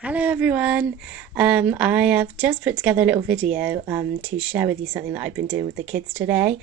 Hello everyone. I have just put together a little video to share with you something that I've been doing with the kids today.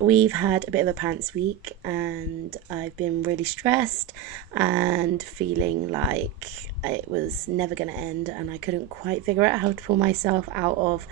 We've had a bit of a pants week and I've been really stressed and feeling like it was never going to end, and I couldn't quite figure out how to pull myself out of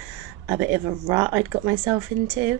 a bit of a rut I'd got myself into.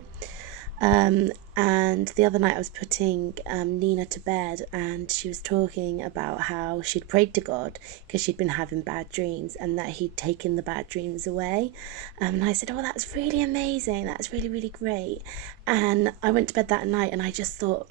And the other night I was putting Nina to bed, and she was talking about how she'd prayed to God because she'd been having bad dreams and that He'd taken the bad dreams away. And I said, "Oh, that's really amazing. That's really, really great." And I went to bed that night and I just thought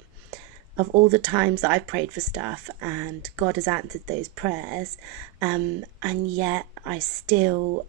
of all the times that I've prayed for stuff and God has answered those prayers, and yet I still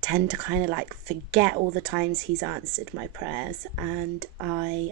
tend to kind of like forget all the times He's answered my prayers, and I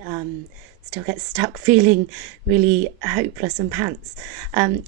still get stuck feeling really hopeless and pants.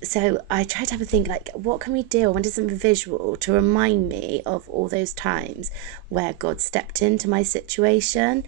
So I try to have a think like, what can we do? I wanted some visual to remind me of all those times where God stepped into my situation.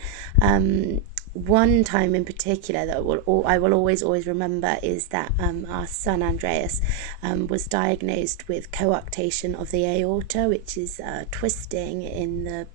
One time in particular that I will always remember is that our son Andreas was diagnosed with coarctation of the aorta, which is twisting in the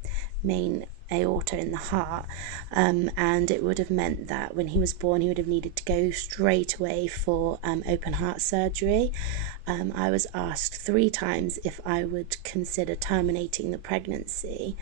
main aorta in the heart, and it would have meant that when he was born he would have needed to go straight away for open heart surgery. I was asked 3 times if I would consider terminating the pregnancy,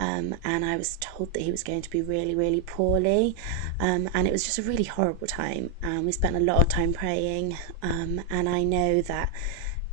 and I was told that he was going to be really, really poorly, and it was just a really horrible time. We spent a lot of time praying, and I know that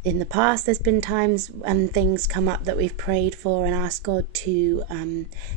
in the past there's been times when things come up that we've prayed for and asked God to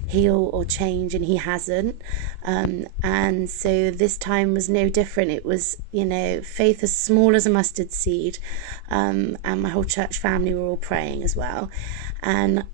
heal or change, and He hasn't. And so this time was no different. It was, faith as small as a mustard seed, and my whole church family were all praying as well. And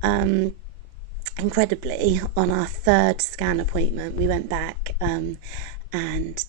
incredibly, on our third scan appointment, we went back, and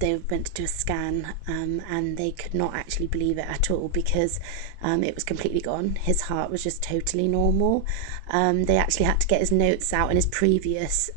they went to do a scan, and they could not actually believe it at all because it was completely gone. His heart was just totally normal. They actually had to get his notes out and his previous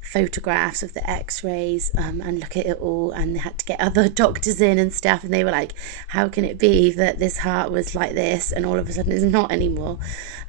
photographs of the x-rays, and look at it all, and they had to get other doctors in and stuff, and they were like, how can it be that this heart was like this and all of a sudden it's not anymore?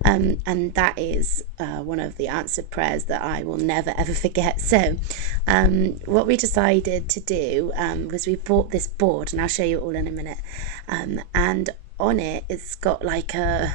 And that is one of the answered prayers that I will never ever forget. So what we decided to do was we bought this board, and I'll show you it all in a minute, and on it it's got like a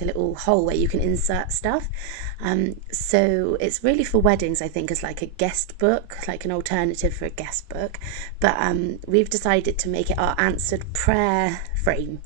little hole where you can insert stuff. So it's really for weddings, I think, as like a guest book, like an alternative for a guest book. But we've decided to make it our answered prayer frame.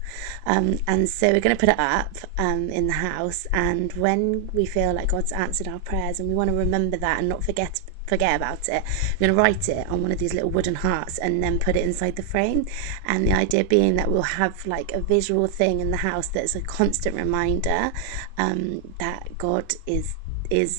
And so we're going to put it up in the house. And when we feel like God's answered our prayers and we want to remember that and not forget about it, we're going to write it on one of these little wooden hearts and then put it inside the frame. And the idea being that we'll have like a visual thing in the house that's a constant reminder that God is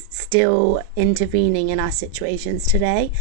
still intervening in our situations today.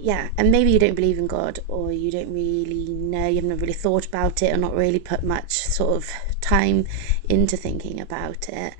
Yeah, and maybe you don't believe in God, or you don't really know, you haven't really thought about it, or not really put much sort of time into thinking about it,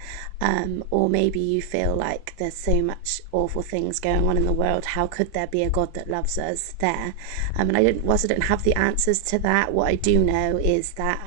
or maybe you feel like there's so much awful things going on in the world, how could there be a God that loves us there? And whilst I don't have the answers to that, what I do know is that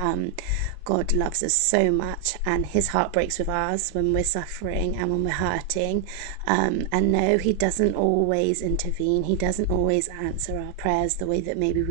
God loves us so much, and His heart breaks with ours when we're suffering and when we're hurting. And no, He doesn't always intervene. He doesn't always answer our prayers the way that maybe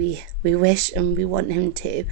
we wish and we want Him to.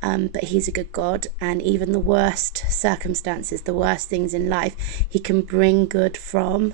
But He's a good God, and even the worst circumstances, the worst things in life, He can bring good from.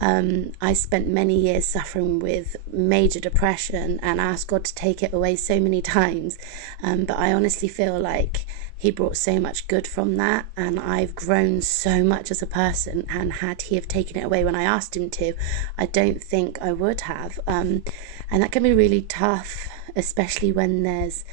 I spent many years suffering with major depression and asked God to take it away so many times. But I honestly feel like He brought so much good from that, and I've grown so much as a person, and had He have taken it away when I asked Him to, I don't think I would have. And that can be really tough, especially when there's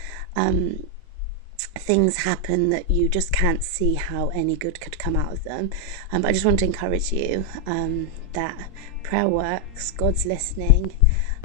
things happen that you just can't see how any good could come out of them. But I just want to encourage you that prayer works, God's listening,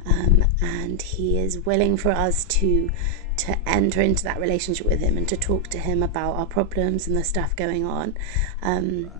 and He is willing for us to to enter into that relationship with him and to talk to him about our problems and the stuff going on.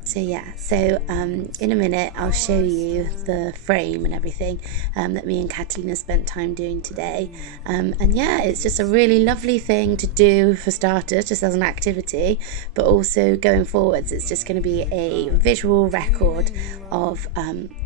So in a minute I'll show you the frame and everything that me and Catalina spent time doing today. And yeah, it's just a really lovely thing to do for starters, just as an activity, but also going forwards it's just going to be a visual record of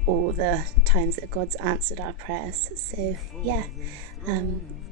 all the times that God's answered our prayers. So yeah,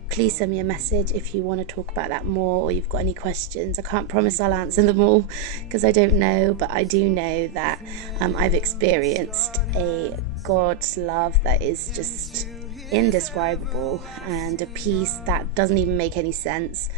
please send me a message if you want to talk about that more, or you've got any questions. I can't promise I'll answer them all because I don't know, but I do know that I've experienced a God's love that is just indescribable, and a peace that doesn't even make any sense,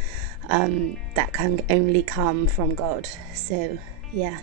that can only come from God. So yeah,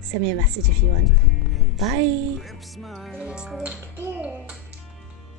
send me a message if you want. Bye.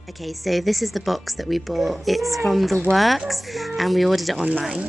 Okay, so this is the box that we bought. It's from The Works and we ordered it online.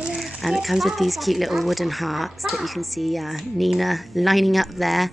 It comes with these cute little wooden hearts that you can see Nina lining up there.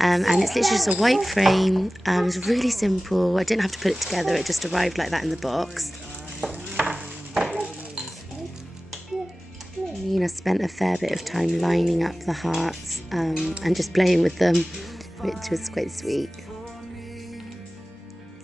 And it's literally just a white frame. It's really simple. I didn't have to put it together. It just arrived like that in the box. Nina spent a fair bit of time lining up the hearts and just playing with them, which was quite sweet.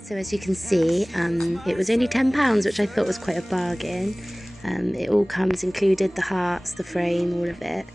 So as you can see, it was only £10, which I thought was quite a bargain. It all comes included, the hearts, the frame, all of it.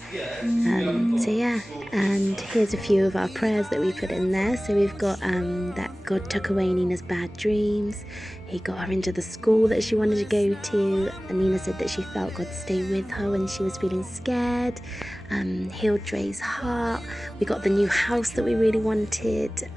So yeah, and here's a few of our prayers that we put in there. So we've got that God took away Nina's bad dreams. He got her into the school that she wanted to go to. And Nina said that she felt God stay with her when she was feeling scared. Healed Dre's heart. We got the new house that we really wanted.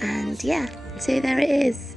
And yeah, so there it is.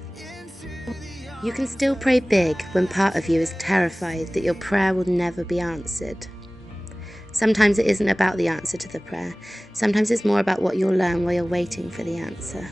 You can still pray big when part of you is terrified that your prayer will never be answered. Sometimes it isn't about the answer to the prayer. Sometimes it's more about what you'll learn while you're waiting for the answer.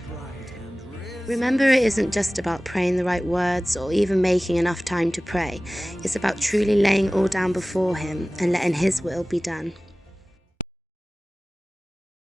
Remember, it isn't just about praying the right words or even making enough time to pray. It's about truly laying all down before Him and letting His will be done.